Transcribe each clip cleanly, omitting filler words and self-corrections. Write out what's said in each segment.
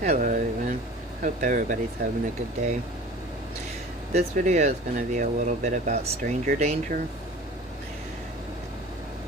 Hello everyone, hope everybody's having a good day. This video is going to be a little bit about stranger danger.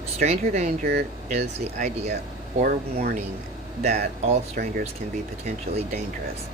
Stranger danger is the idea or warning that all strangers can be potentially dangerous.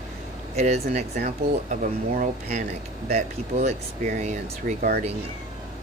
It is an example of a moral panic that people experience regarding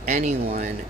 anyone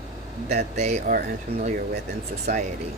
that they are unfamiliar with in society.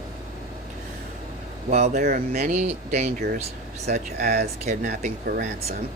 While there are many dangers, such as kidnapping for ransom,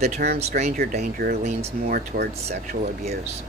the term stranger danger leans more towards sexual abuse.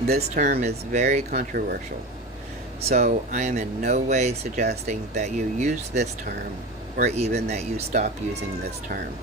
This term is very controversial, so I am in no way suggesting that you use this term or even that you stop using this term.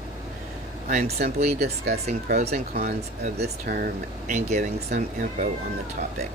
I am simply discussing pros and cons of this term and giving some info on the topic.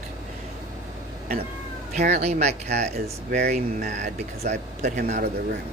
And apparently my cat is very mad because I put him out of the room.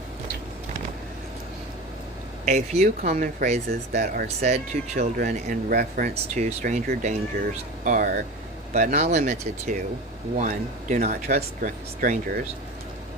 A few common phrases that are said to children in reference to stranger dangers are, but not limited to, 1. Do not trust strangers.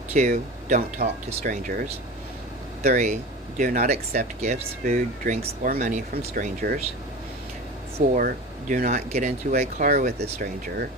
2. Don't talk to strangers. 3. Do not accept gifts, food, drinks, or money from strangers. 4. Do not get into a car with a stranger.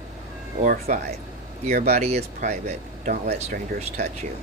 Or 5. Your body is private. Don't let strangers touch you.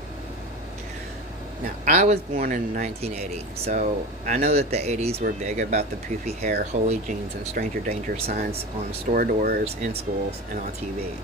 Now, I was born in 1980, so I know that the 80s were big about the poofy hair, holy jeans, and stranger danger signs on store doors, in schools, and on TV.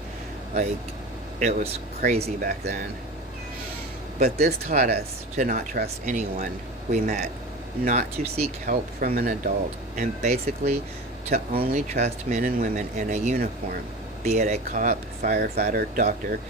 Like, it was crazy back then. But this taught us to not trust anyone we met, not to seek help from an adult, and basically to only trust men and women in a uniform, be it a cop, firefighter, doctor,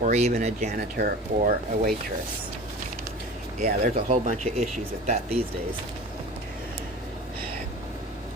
or even a janitor or a waitress. Yeah, there's a whole bunch of issues with that these days.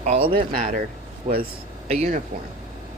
All that mattered was a uniform,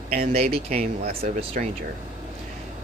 and they became less of a stranger.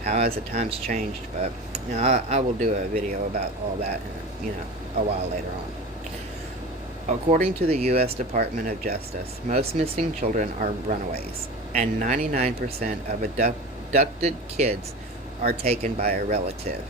How has the times changed? But I will do a video about all that in a while later on. According to the U.S. Department of Justice, most missing children are runaways, and 99% of abducted kids are taken by a relative.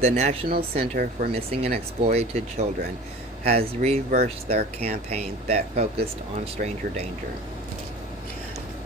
The National Center for Missing and Exploited Children has reversed their campaign that focused on stranger danger.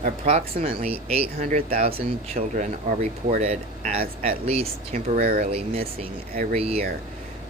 Approximately 800,000 children are reported as at least temporarily missing every year,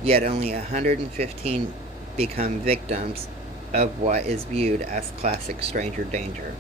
yet only 115 become victims of what is viewed as classic stranger danger.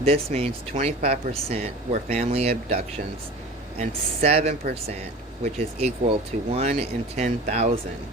This means 25% were family abductions and 7%, which is equal to 1 in 10,000,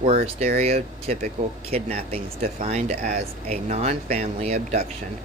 were stereotypical kidnappings defined as a non-family abduction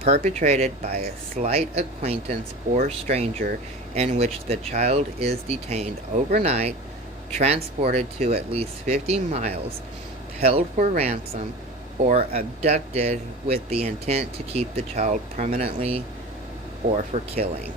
perpetrated by a slight acquaintance or stranger in which the child is detained overnight, transported to at least 50 miles, held for ransom, or abducted with the intent to keep the child permanently or for killing.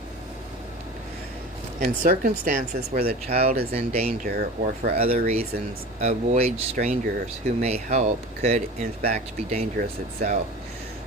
In circumstances where the child is in danger or for other reasons, avoid strangers who may help could in fact be dangerous itself,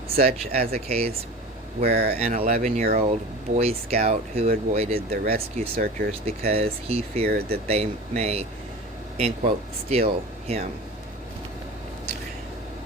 such as a case where an 11-year-old Boy Scout who avoided the rescue searchers because he feared that they may, end quote, steal him.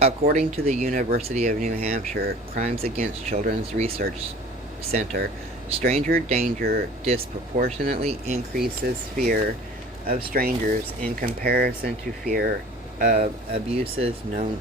According to the University of New Hampshire Crimes Against Children's Research Center, stranger danger disproportionately increases fear of strangers in comparison to fear of abusers known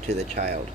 to the child.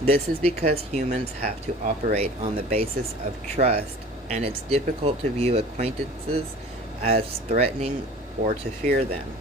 This is because humans have to operate on the basis of trust, and it's difficult to view acquaintances as threatening or to fear them.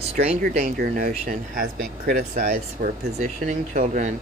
Stranger danger notion has been criticized for positioning children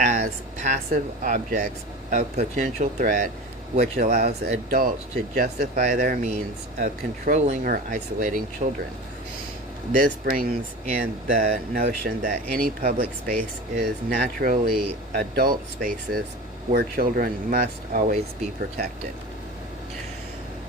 as passive objects of potential threat, which allows adults to justify their means of controlling or isolating children. This brings in the notion that any public space is naturally adult spaces where children must always be protected.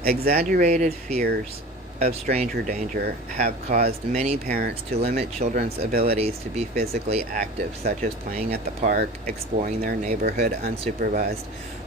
Exaggerated fears of stranger danger have caused many parents to limit children's abilities to be physically active, such as playing at the park, exploring their neighborhood unsupervised,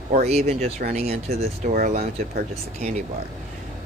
or even just running into the store alone to purchase a candy bar.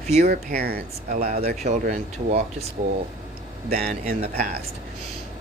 Fewer parents allow their children to walk to school than in the past.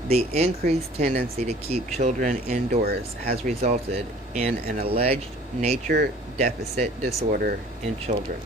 The increased tendency to keep children indoors has resulted in an alleged nature deficit disorder in children.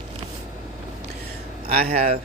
I have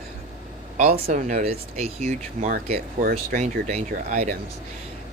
also noticed a huge market for stranger danger items.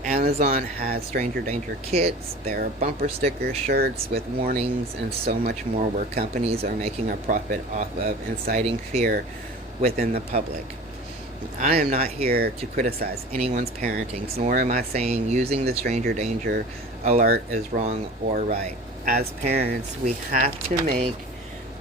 Amazon has stranger danger kits, there are bumper stickers, shirts with warnings, and so much more where companies are making a profit off of inciting fear within the public. I am not here to criticize anyone's parenting, nor am I saying using the stranger danger alert is wrong or right. As parents, we have to make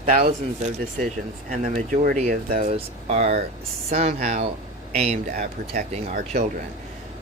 thousands of decisions, and the majority of those are somehow aimed at protecting our children,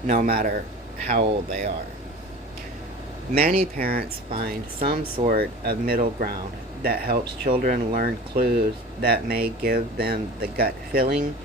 no matter how old they are. Many parents find some sort of middle ground that helps children learn clues that may give them the gut feeling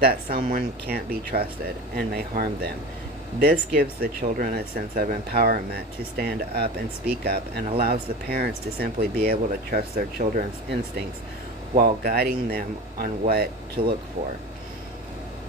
that someone can't be trusted and may harm them. This gives the children a sense of empowerment to stand up and speak up, and allows the parents to simply be able to trust their children's instincts while guiding them on what to look for.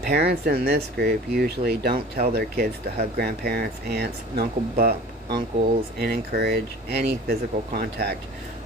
Parents in this group usually don't tell their kids to hug grandparents, aunts, bump uncles, and encourage any physical contact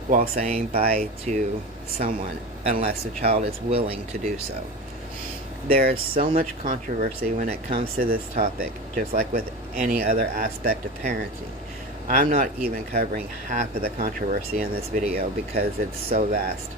while saying bye to someone, unless the child is willing to do so. There is so much controversy when it comes to this topic, just like with any other aspect of parenting. I'm not even covering half of the controversy in this video because it's so vast.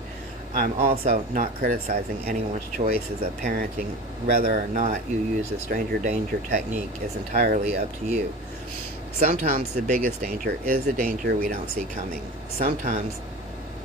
I'm also not criticizing anyone's choices of parenting. Whether or not you use the stranger danger technique is entirely up to you. Sometimes the biggest danger is a danger we don't see coming, sometimes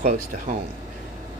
close to home,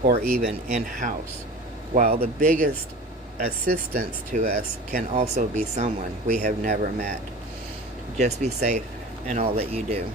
or even in-house, while the biggest assistance to us can also be someone we have never met. Just be safe in all that you do.